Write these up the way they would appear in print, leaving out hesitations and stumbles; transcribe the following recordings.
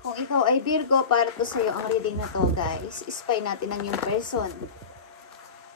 Kung ikaw ay Virgo, para to sa'yo ang reading na to, guys. Spy natin ang iyong person.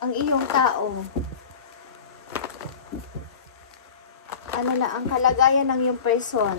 Ang iyong tao. Ano na ang kalagayan ng iyong person.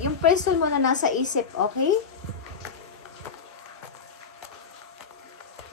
Yung person mo na nasa isip, okay?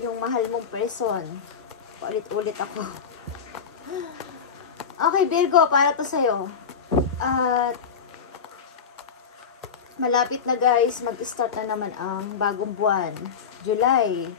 Yung mahal mong person. Ulit-ulit ako. Okay, Virgo, para to sa'yo. At malapit na guys, mag-start na naman ang bagong buwan. July.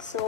So,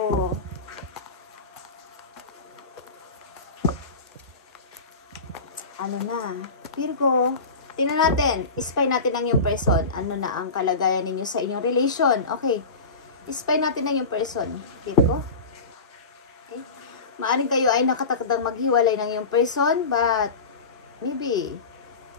ano na? Virgo, tingnan natin. Spy natin ang iyong person. Ano na ang kalagayan ninyo sa inyong relation. Okay. Spy natin ang iyong person. Virgo. Okay. Maaring kayo ay nakatakdang maghiwalay ng iyong person, but maybe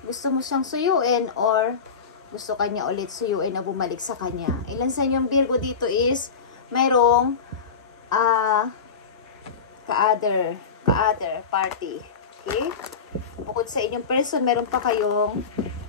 gusto mo siyang suyuin or gusto kanya ulit suyuin na bumalik sa kanya. Ilan sa inyong Virgo dito is mayroong ka-other party. Okay? Bukod sa inyong person, meron pa kayong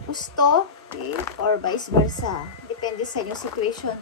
gusto, okay? Or vice versa. Depende sa inyong situation.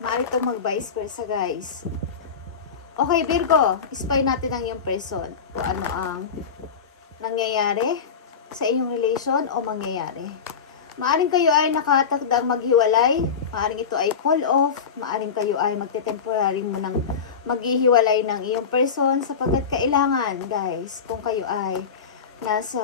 Maaari itong mag-vice versa, guys. Okay, Virgo. Spy natin ang iyong person. Kung ano ang nangyayari sa inyong relation o mangyayari. Maaring kayo ay nakatakdang maghiwalay. Maaring ito ay call off. Maaring kayo ay magte-temporary mo ng maghihiwalay ng iyong person sapagkat kailangan, guys, kung kayo ay nasa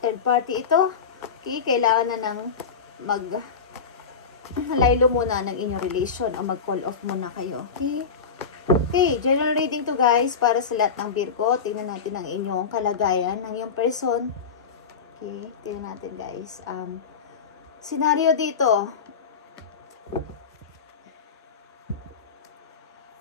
third party ito, okay, kailangan na ng laylo muna ng inyong relation o mag-call off muna kayo. Okay? Okay, general reading to guys para sa lahat ng Virgo. Tingnan natin ang inyong kalagayan ng iyong person. Okay, tingnan natin guys. Scenario dito.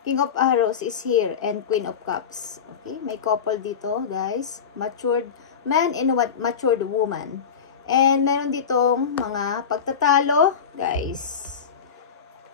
King of Arrows is here and Queen of Cups. Okay, may couple dito guys. Matured man and matured woman. And meron ditong mga pagtatalo guys.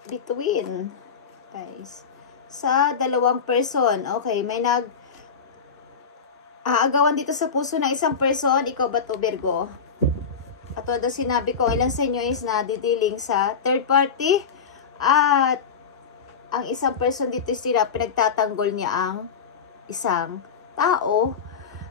Between guys. Sa dalawang person. Okay, may aagawan dito sa puso ng isang person. Ikaw ba to, Virgo? At todo sinabi ko, ilan sa inyo is na didealing sa third party. At ang isang person dito is pinagtatanggol niya ang isang tao.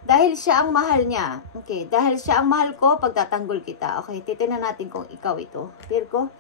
Dahil siya ang mahal niya. Okay, dahil siya ang mahal ko, pagtatanggol kita. Okay, titignan natin kung ikaw ito, Virgo.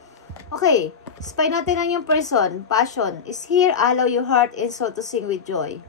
Okay, spy natin ang yung person. Passion is here. Allow your heart and soul to sing with joy.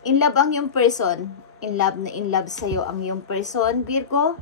In love ang yung person. In love sa'yo ang yung person, Virgo.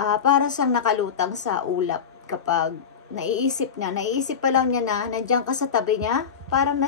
Para siyang nakalutang sa ulap kapag naiisip pa lang niya na nandiyan ka sa tabi niya. Parang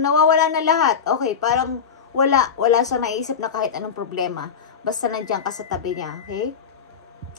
nawawala na lahat. Okay, parang wala siyang naisip na kahit anong problema. Basta nandiyan ka sa tabi niya. Okay?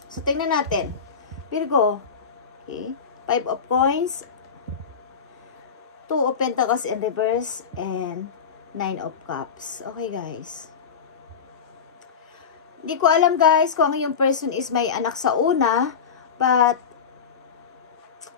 So, tingnan natin. Virgo. Okay. 5 of Coins. 2 of Pentacles in reverse. And 9 of Cups. Okay, guys. Hindi ko alam, guys, kung yung person is may anak sa una. But,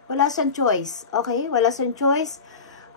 wala siyang choice. Okay? Wala siyang choice.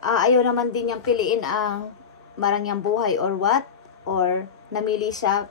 Ayaw naman din niyang piliin ang marangyang buhay or what. Or, namili siya,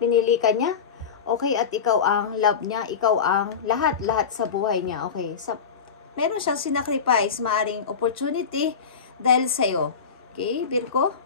pinili ka niya. Okay, at ikaw ang love niya, ikaw ang lahat sa buhay niya. Okay, meron siyang sinacrifice, maaring opportunity dahil sa'yo. Okay, Virgo?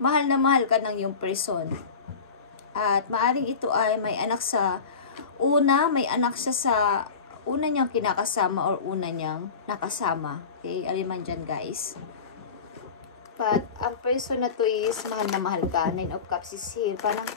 Mahal na mahal ka ng yung person. At maaring ito ay may anak sa una, may anak siya sa una niyang kinakasama or una niyang nakasama. Okay, aliman dyan guys. But, ang person na to is mahal na mahal ka. 9 of Cups is here. Parang,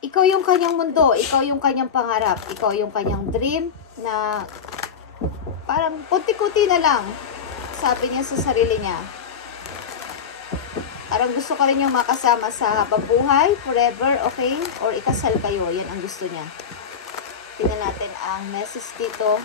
ikaw yung kanyang mundo, ikaw yung kanyang pangarap, ikaw yung kanyang dream na parang kunti-kunti na lang, sabi niya sa sarili niya. Parang gusto ko rin yung makasama sa habang buhay, forever, okay? Or ikasal kayo, yan ang gusto niya. Tingnan natin ang message dito.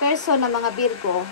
Person ng mga Virgo.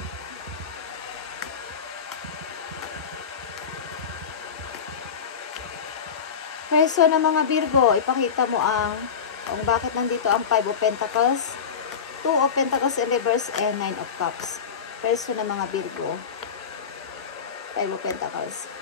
Person ng mga Virgo, ipakita mo kung bakit nandito ang 5 of Pentacles, 2 of Pentacles in reverse, and 9 of Cups. Person ng mga Virgo. Five of Pentacles.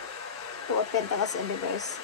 Two of Pentacles in reverse.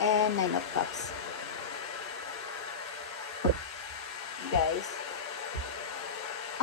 And Nine of Cups. Guys.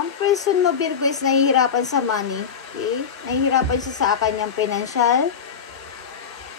Ang person mo, Virgo, is nahihirapan sa money. Okay? Nahihirapan siya sa kanyang financial.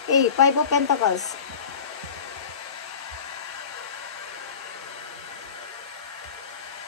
Okay, Five of Pentacles.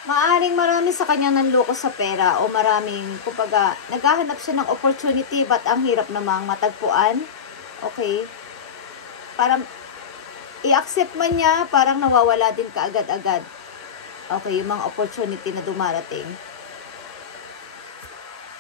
Maaring marami sa kanya nanloko sa pera o maraming, kumbaga, naghahanap siya ng opportunity but ang hirap namang matagpuan. Okay? Parang, i-accept man niya, parang nawawala din kaagad-agad. Okay, yung mga opportunity na dumarating.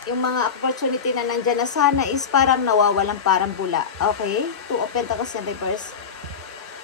Yung mga opportunity na nandyan na sana is parang nawawalang parang bula. Okay? Two of Pentacles in reverse.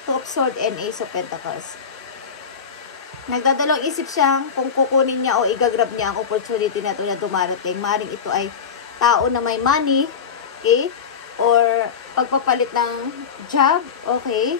Two of Swords and Ace of Pentacles. Nagdadalawang isip siya kung kukunin niya o igagrab niya ang opportunity na ito na dumarating. Maring ito ay tao na may money, okay? Or pagpapalit ng job, okay?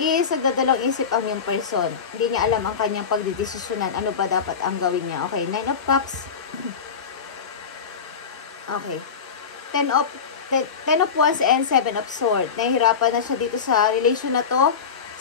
Is nagdadalawang isip ang yung person. Hindi niya alam ang kanyang pagdidesisyonan. Ano ba dapat ang gawin niya? Okay, Nine of Cups. Okay. Ten of Wands and Seven of Swords. Nahihirapan na siya dito sa relation na to.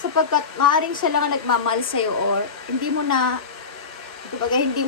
Sapagkat maaring siya lang ang nagmamahal sa'yo or hindi mo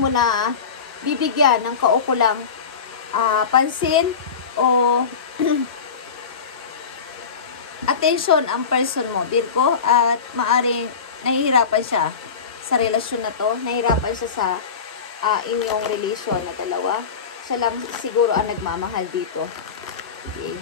na bibigyan ng kaukulang pansin o attention ang person mo, Virgo, at maaring nahihirapan siya sa relasyon na to. Nahihirapan siya sa inyong relation na dalawa. Siya lang siguro ang nagmamahal dito. Okay.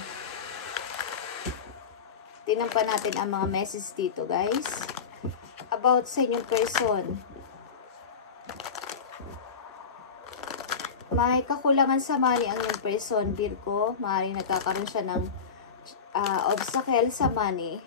Tingnan pa natin ang mga message dito, guys. About sa inyong person. May kakulangan sa money ang inyong person, Virgo. Maaaring nagkakaroon siya ng obstacle sa money.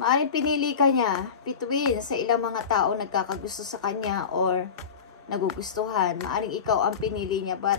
Maaaring pinili ka niya between sa ilang mga tao nagkakagusto sa kanya or nagugustuhan. Maaring ikaw ang pinili niya but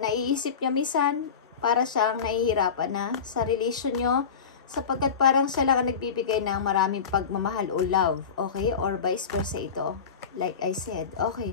naiisip niya minsan para siyang nahihirapan na sa relation nyo sapagkat parang siya lang ang nagbibigay ng maraming pagmamahal o love. Okay? Or vice versa ito. Like I said. Okay.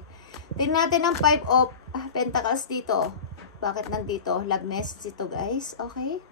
Tingnan natin ang Five of Pentacles dito. Bakit nandito? Love message ito, guys. Okay?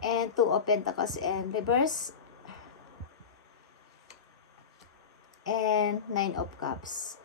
And Two of Pentacles and reverse. And Nine of Cups.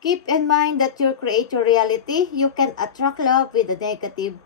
Keep in mind that you create your reality. You can attract love with a negative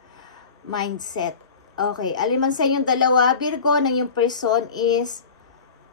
mindset. Okay. Aliman sa inyong dalawa, Virgo, ng yung person is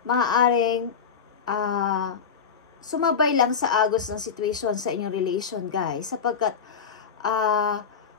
maaaring sumabay lang sa agos ng situation sa inyong relation, guys. Sapagkat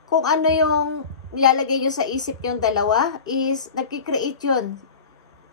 kung ano yung nilalagay nyo sa isip yung dalawa is nagkikreate yun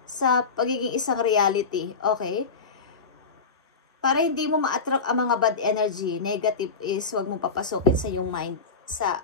sa pagiging isang reality. Okay? Para hindi mo ma-attract ang mga bad energy, negative is wag mo papasokin sa iyong mind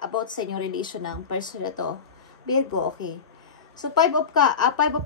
about sa inyong relation ng person na to. Virgo, okay. So, Five of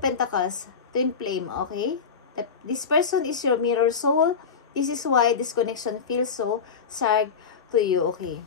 Pentacles, Twin Flame, okay? This person is your mirror soul. This is why this connection feels so sad to you, okay?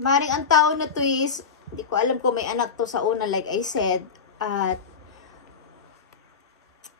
Maring ang tao na to is, hindi ko alam kung may anak to sa una, like I said, at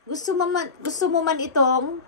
gusto mo man itong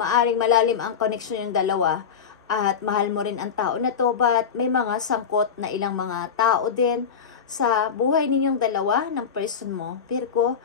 maaring malalim ang connection yung dalawa at mahal mo rin ang tao na to but may mga sangkot na ilang mga tao din sa buhay ninyong dalawa ng person mo. Virgo,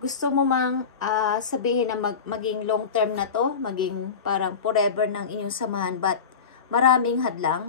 gusto mo mang sabihin na maging long term na to, maging parang forever ng inyong samahan but maraming hadlang,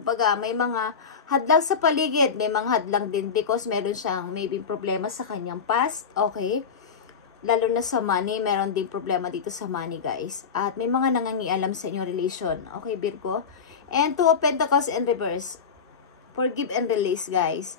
kumbaga may mga hadlang sa paligid, may mga hadlang din because meron siyang maybe problema sa kanyang past, okay? Lalo na sa money, meron ding problema dito sa money, guys. At may mga nangangialam sa inyong relation. Okay, Virgo? And Two of Pentacles in reverse. Forgive and release, guys.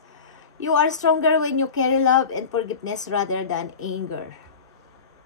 You are stronger when you carry love and forgiveness rather than anger.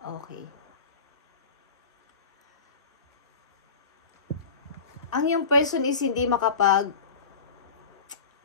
Okay. Ang yung person is hindi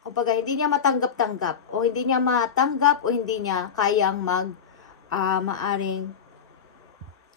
kumbaga, hindi niya matanggap-tanggap o hindi niya matanggap o hindi niya kayang maaring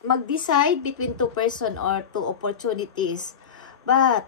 mag-decide between two person or two opportunities. But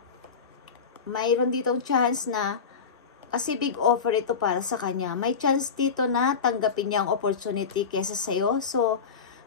mayroon ditong chance na Kasi big offer ito para sa kanya. May chance dito na tanggapin niya ang opportunity kesa sa'yo. So,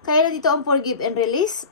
kaya na dito ang forgive and release.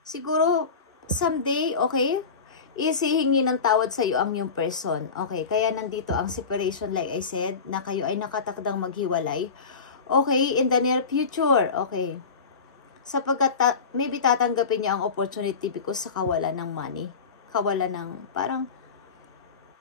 Siguro, someday, okay, isihingi ng tawad sa'yo ang yung person. Okay, kaya nandito ang separation like I said, na kayo ay nakatakdang maghiwalay. Okay, in the near future, okay. Sapagkat maybe tatanggapin niya ang opportunity because sa kawalan ng money. Kawalan ng, parang,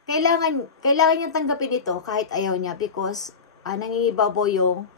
kailangan niyang tanggapin ito kahit ayaw niya because nangingibabaw yung,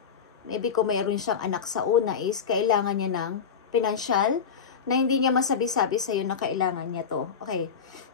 maybe kung mayroon siyang anak sa una is, kailangan niya ng financial na hindi niya masabi-sabi sa'yo na kailangan niya to. Okay,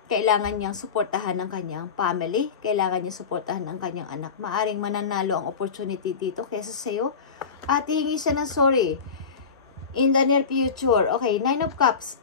kailangan niyang suportahan ng kanyang family, kailangan niya suportahan ng kanyang anak. Maaring mananalo ang opportunity dito kesa sa'yo at hihingi siya ng sorry in the near future. Okay, 9 of Cups.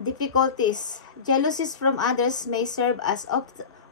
Difficulties. Jealousies from others may serve as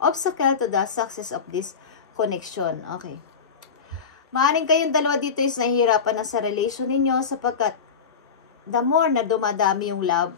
obstacle to the success of this connection. Okay. Maaring kayong dalawa dito is nahihirapan na sa relation ninyo sapagkat the more na dumadami yung love,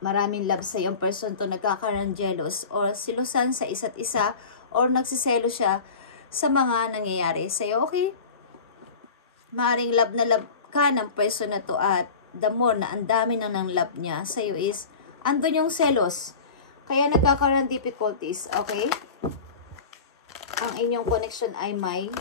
maraming love sa yung person to nagkakaroon jealous or silusan sa isa't isa or nagsiselo siya sa mga nangyayari sa'yo. Okay? Maaring love na love ka ng person na to at the more na ang dami na ng love niya sa'yo is andun yung selos. Kaya nagkakaroon ng difficulties, okay? Ang inyong connection ay may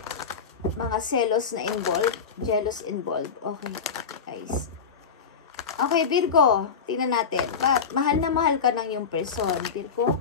mga selos na involved, jealous involved. Okay, guys. Okay, Virgo, tingnan natin. But, mahal na mahal ka ng yung person, Virgo.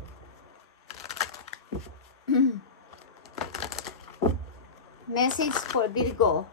Message for Virgo.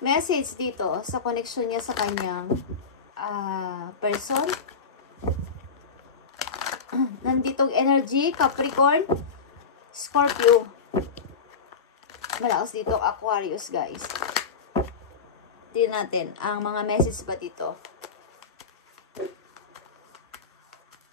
Message dito sa connection niya sa kanyang person. Nanditong energy, Capricorn, Scorpio. Malakas dito, Aquarius, guys. Tingnan natin ang mga message ba dito.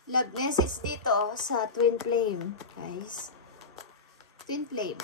Love message dito sa Twin Flame, guys. Twin Flame.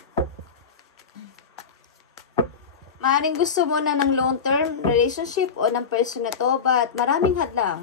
Maaaring gusto mo na ng long-term relationship o ng person na to, but maraming hadlang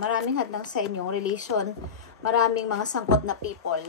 sa inyong relation. Maraming mga sangkot na people.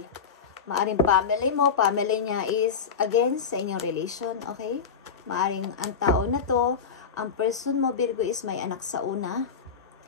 Maaring family niya is against sa inyong relation, okay? Maaring ang tao na to, ang person mo, Virgo, is may anak sa una.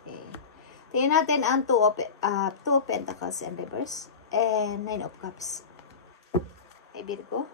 Okay. Tingnan natin ang 2 of Pentacles and Reverse and 9 of Cups. Okay, Virgo.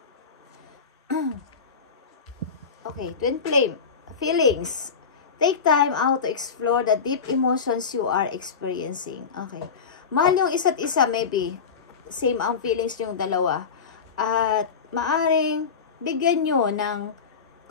Okay, Twin Flame. Feelings. Take time out to explore the deep emotions you are experiencing. Okay. Mahal yung isa't isa, maybe. Same ang feelings yung dalawa. At maaring bigyan nyo ng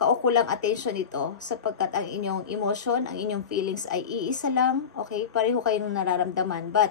kaukulang attention ito sapagkat ang inyong emotion, ang inyong feelings ay iisa lang. Okay? Pareho kayong nararamdaman. But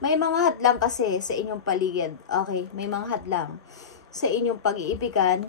may mga hadlang kasi sa inyong paligid. Okay? May mga hadlang sa inyong pag-iibigan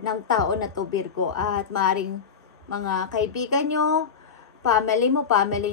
ng tao na to, Virgo. At maaring mga kaibigan nyo, family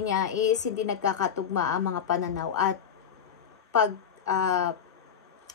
niya is hindi nagkakatugma ang mga pananaw at pag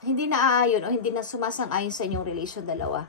hindi na aayon o hindi na sumasang-ayon sa inyong relation dalawa.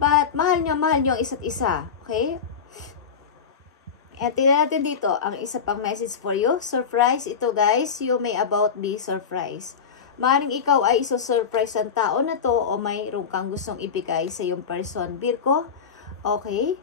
But mahal nyo ang isa't isa. Okay? At tingnan natin dito ang isa pang message for you. Surprise ito, guys. You may about be surprised. Maaaring ikaw ay iso-surprise ang tao na to o mayroon kang gustong ibigay sa iyong person, Virgo. Okay?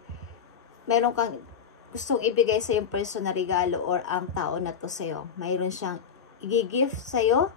Meron kang gustong ibigay sa iyong person na regalo or ang tao na to sa'yo. Mayroon siyang i-gift sa'yo,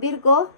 Virgo.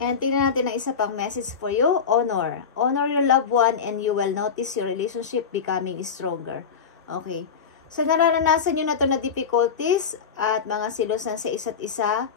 And tingnan natin ang isa pang message for you. Honor. Honor your loved one and you will notice your relationship becoming stronger. Okay. So, nararanasan nyo na to na difficulties at mga silusan sa isa't isa.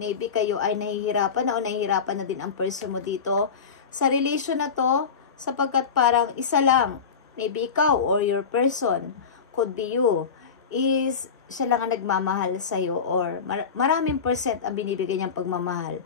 Maybe kayo ay nahihirapan na o nahihirapan na din ang person mo dito sa relation na to sapagkat parang isa lang. Maybe ikaw or your person, could be you, is siya lang ang nagmamahal sa'yo or maraming percent ang binibigay niyang pagmamahal.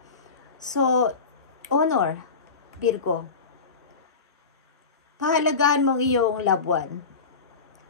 So, honor, Virgo. Pahalagahan mo ang iyong loved one.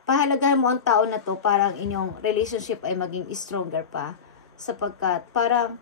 Pahalagahan mo ang tao na to para ang inyong relationship ay maging stronger pa. Sapagkat parang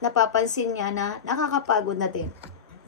napapansin niya na nakakapagod na din.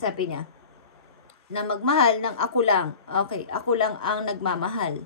Sabi niya, na magmahal ng ako lang. Okay, ako lang ang nagmamahal.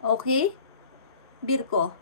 Okay? Virgo.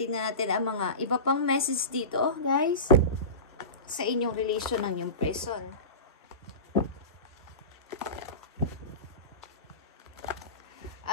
Tingnan natin ang mga iba pang message dito, guys. sa inyong relation ng yung person.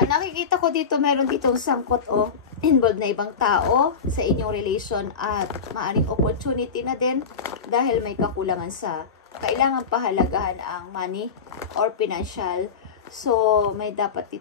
Ang nakikita ko dito, meron ditong sangkot o involved na ibang tao sa inyong relation at maaring opportunity na din dahil may kakulangan sa kailangan pahalagahan ang money or financial. So, may dapat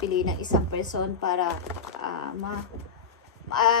piliin ng isang person para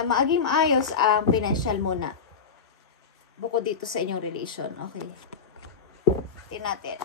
maging maayos ang financial muna. Bukod dito sa inyong relation. Okay. Tingnan natin.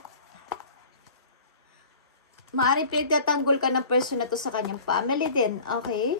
Maaaring pinagtatanggol ka ng person na to sa kanyang family din. Okay.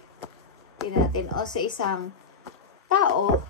Tingnan natin. O sa isang tao,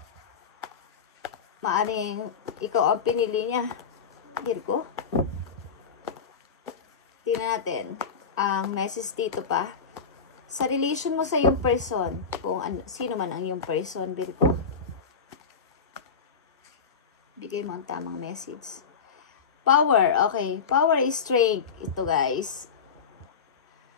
maaaring ikaw ang pinili niya. Virgo. Tingnan natin. Ang message dito pa. Sa relation mo sa iyong person, kung sino man ang iyong person, Virgo, bigay mo ang tamang message. Power, okay. Power is strength. Ito, guys.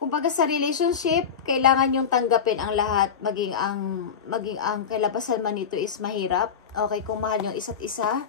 Kumbaga sa relationship, kailangan yung tanggapin ang lahat, maging ang kalabasan man nito is mahirap. Okay, kung mahal yung isa't isa,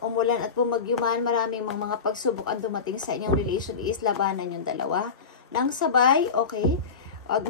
umulan at bumagyuman, maraming mga pagsubok ang dumating sa inyong relation is labanan yung dalawa. Nang sabay, okay? Wag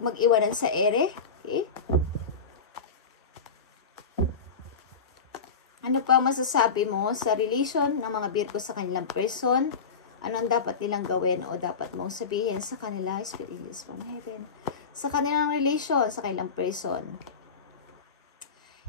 mag-iwanan sa ere, okay? Ano pa masasabi mo sa relation ng mga Virgo sa kanilang person? Anong dapat nilang gawin o dapat mong sabihin sa kanila, spirits from heaven, sa kanilang relation, sa kanilang person?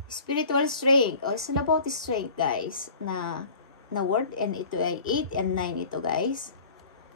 Spiritual strength, it's all about strength, guys, na word, and ito ay 8 and 9 ito, guys.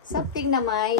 Something na may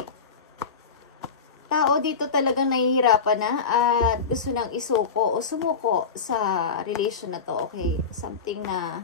tao dito talagang nahihirapan na at gusto nang isuko o sumuko sa relation na to, okay? Something na,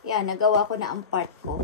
yan, nagawa ko na ang part ko.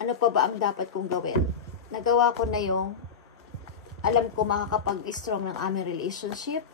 Ano pa ba ang dapat kong gawin? Nagawa ko na yung alam ko makakapag-strong ng aming relationship.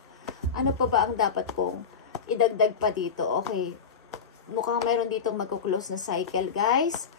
Ano pa ba ang dapat kong idagdag pa dito? Okay. Mukhang mayroon ditong magkuklose na cycle, guys.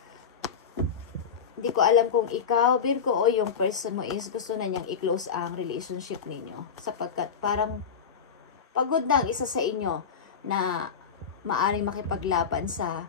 Hindi ko alam kung ikaw, Virgo, o yung person mo is gusto na niyang i-close ang relationship ninyo. Sapagkat parang pagod na ang isa sa inyo na maaaring makipaglaban sa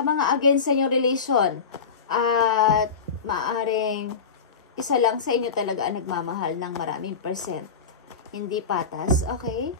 mga against sa inyong relation. At maaaring isa lang sa inyo talaga ang nagmamahal ng maraming percent. Hindi patas. Okay?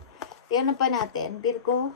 Tingnan pa natin. Virgo.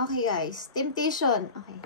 Okay, guys. Temptation. Okay.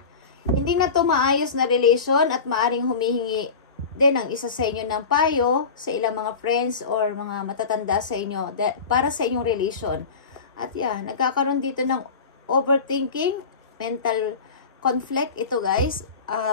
Hindi na to maayos na relation at maaaring humihingi din ang isa sa inyo ng payo sa ilang mga friends or mga matatanda sa inyo para sa inyong relation. At yan, nagkakaroon dito ng overthinking, mental conflict ito, guys.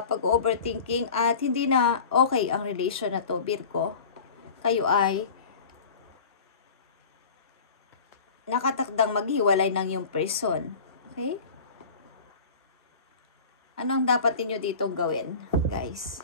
Pag-overthinking at hindi na okay ang relation na to, Virgo. Kayo ay nakatakdang maghiwalay ng yung person. Okay? Anong dapat niyo dito gawin, guys?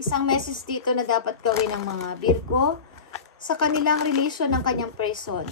Isang message dito na dapat gawin ng mga Virgo sa kanilang relation ng kanyang person.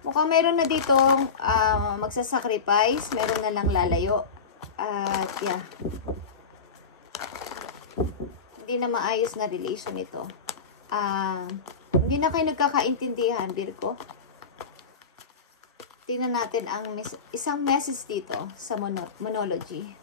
Mukhang meron na dito magsasacrifice, meron na lang lalayo. At yeah. Hindi na maayos na relation ito. Hindi na kayo nagkakaintindihan, Virgo. Tingnan natin ang isang message dito sa monology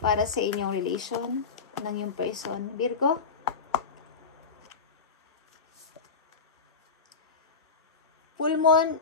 para sa inyong relation ng yung person, Virgo. Full moon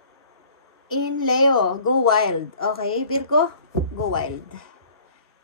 in Leo, go wild. Okay, Virgo? Go wild.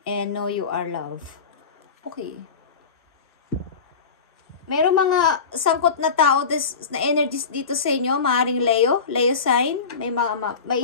And know you are loved. Okay. Merong mga sangkot na tao na energies dito sa inyo, maaaring Leo sign, may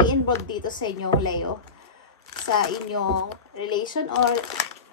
involved dito sa inyong Leo sa inyong relation or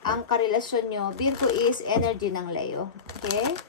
ang karelasyon nyo. Virgo is energy ng Leo. Okay?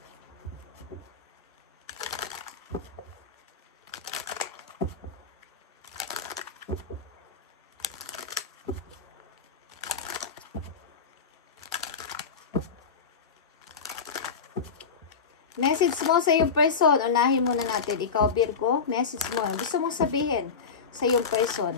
Message mo sa iyong person. Unahin muna natin. Ikaw, Virgo, message mo. Gusto mong sabihin sa iyong person.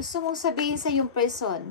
Gusto mong sabihin sa iyong person.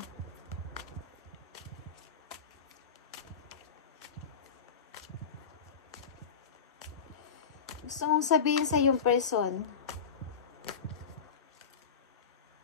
Gusto mong sabihin sa yung person,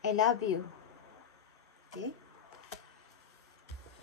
I love you. Okay?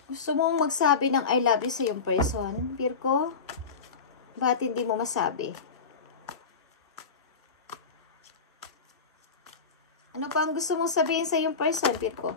Gusto mong magsabi ng I love you sa yung person, Virgo? Ba't hindi mo masabi? Ano pa ang gusto mong sabihin sa yung person, Virgo?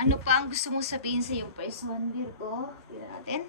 Ano pa ang gusto mong sabihin sa yung person, Virgo? Tignan natin.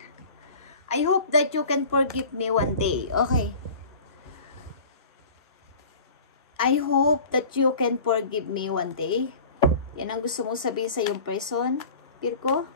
I hope that you can forgive me one day. Okay. I hope that you can forgive me one day. Yan ang gusto mong sabihin sa yung person, Virgo.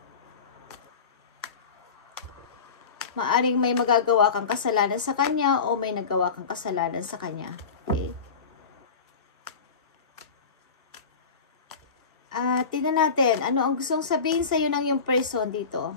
Maaring may magagawa kang kasalanan sa kanya o may nagawa kang kasalanan sa kanya. Okay. Tingnan natin, ano ang gustong sabihin sa iyo ng yung person dito?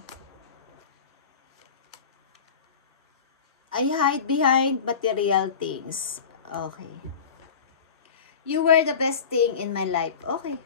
I hide behind material things. Okay. You were the best thing in my life. Okay.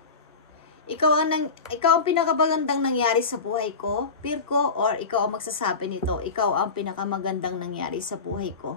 Ikaw ang pinakamagandang nangyari sa buhay ko, Virgo, or ikaw ang magsasabi nito, ikaw ang pinakamagandang nangyari sa buhay ko.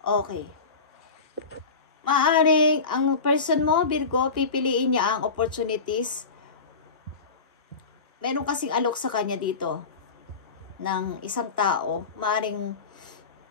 Okay. Maaring ang person mo, Virgo, pipiliin niya ang opportunities. Meron kasing alok sa kanya dito ng isang tao. Maaring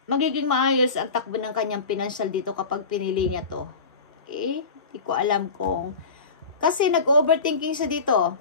magiging maayos ang takbo ng kanyang financial dito kapag pinili niya to. Okay? Hindi ko alam kung... Kasi nag-overthinking siya dito.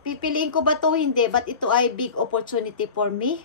Pipiliin ko ba to? Hindi. But ito ay big opportunity for me.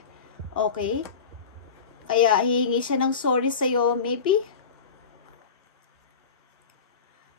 Okay? Kaya hihingi siya ng sorry sa'yo, maybe.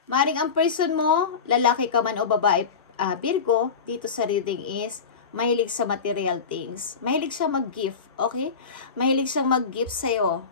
Maring ang person mo, lalaki ka man o babae, Virgo, dito sa reading is, mahilig sa material things. Mahilig siya mag-gift, okay? Mahilig siyang mag-gift sa'yo.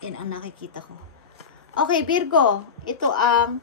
Yan ang nakikita ko. Okay, Virgo, ito ang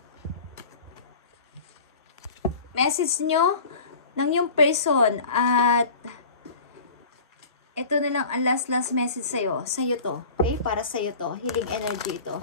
message nyo ng yung person at ito na lang ang last message sa'yo. Sa'yo to, okay? Para sa'yo to. Healing energy ito.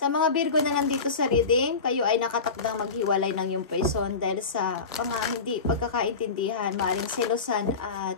Sa mga Virgo na nandito sa reading, kayo ay nakatakdang maghiwalay ng yung person dahil sa mga hindi pagkakaintindihan, maaaring selosan at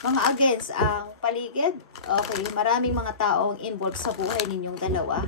mga against ang paligid. Okay, maraming mga taong involved sa buhay ninyong dalawa,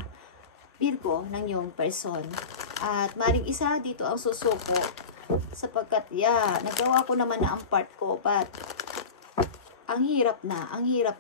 Virgo, ng yung person. At maaaring isa dito ang susuko sapagkat, nagawa ko naman na ang part ko, but ang hirap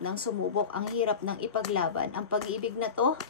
ng sumubok, ang hirap ng ipaglaban ang pag-ibig na to.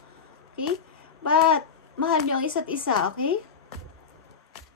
Okay? But, mahal nyo ang isa't isa, okay?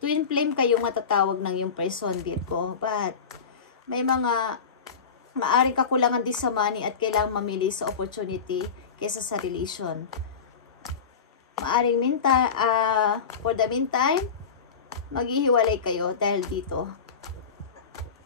Twin flame kayong matatawag ng yung person, Virgo. But, may mga maaring kakulangan din sa money at kailangang mamili sa opportunity kaysa sa relation. Maaring for the meantime, maghihiwalay kayo dahil dito.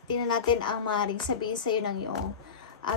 Tingnan natin ang maaring sabihin sa'yo ng yung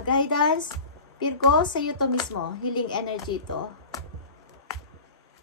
guidance. Virgo, sa'yo to mismo. Healing energy to.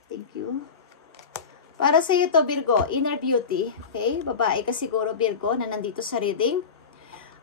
Thank you. Para sa iyo to, Virgo, inner beauty. Okay? Babae ka siguro, Virgo, na nandito sa reading.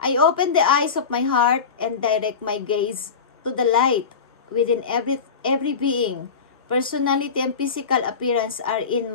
I open the eyes of my heart and direct my gaze to the light within every being. Personality and physical appearance are in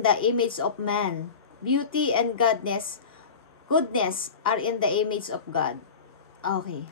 the image of man. Beauty and goodness are in the image of God. Okay.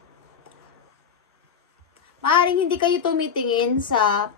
Maaring hindi kayo tumitingin sa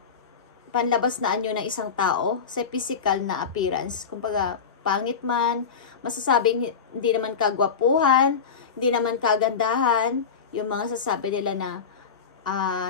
panlabas na anyo ng isang tao sa physical na appearance. Kumbaga, pangit man, masasabing hindi naman kagwapuhan, hindi naman kagandahan, yung mga sasabi nila na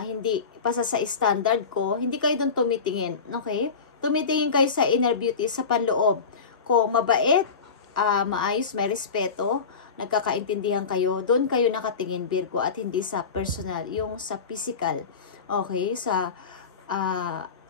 hindi pasa sa standard ko, hindi kayo doon tumitingin. Okay? Tumitingin kayo sa inner beauty, sa panloob. Kung mabait, maayos, may respeto, nagkakaintindihan kayo, doon kayo nakatingin, Virgo, at hindi sa personal, yung sa physical. Okay? Sa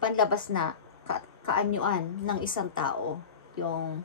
panlabas na kaanyuan ng isang tao. Yung,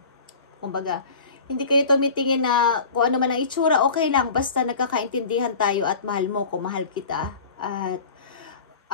kumbaga, hindi kayo tumitingin na kung ano man ang itsura, okay lang, basta nagkakaintindihan tayo at mahal mo ko, mahal kita, at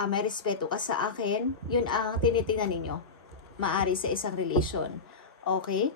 may respeto ka sa akin, yun ang tinitingnan ninyo. Maari sa isang relation. Okay?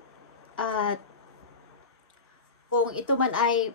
At kung ito man ay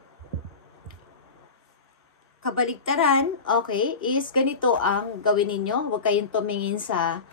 kabaligtaran, okay, is ganito ang gawin ninyo. Huwag kayong tumingin sa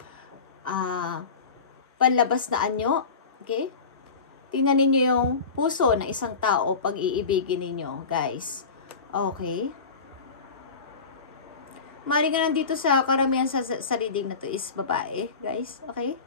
panlabas na anyo, okay? tingnan ninyo yung puso ng isang tao pag iibigin ninyo, guys. Okay? Mali nga nandito sa karamihan sa reading na to is babae, guys. Okay?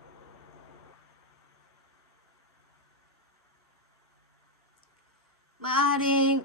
Maaring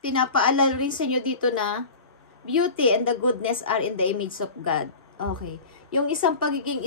pinapaalala rin sa inyo dito na beauty and the goodness are in the image of God. Okay. Yung isang pagiging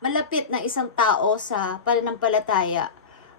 malapit na isang tao sa pananampalataya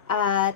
at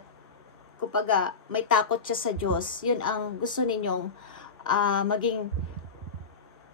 kumbaga may takot siya sa Diyos, yun ang gusto ninyong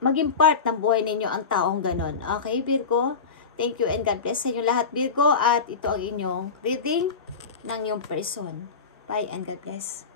maging part ng buhay ninyo ang taong ganon. Okay, Virgo? Thank you and God bless sa inyo lahat, Virgo. At ito ang inyong reading ng iyong person. Bye and God bless.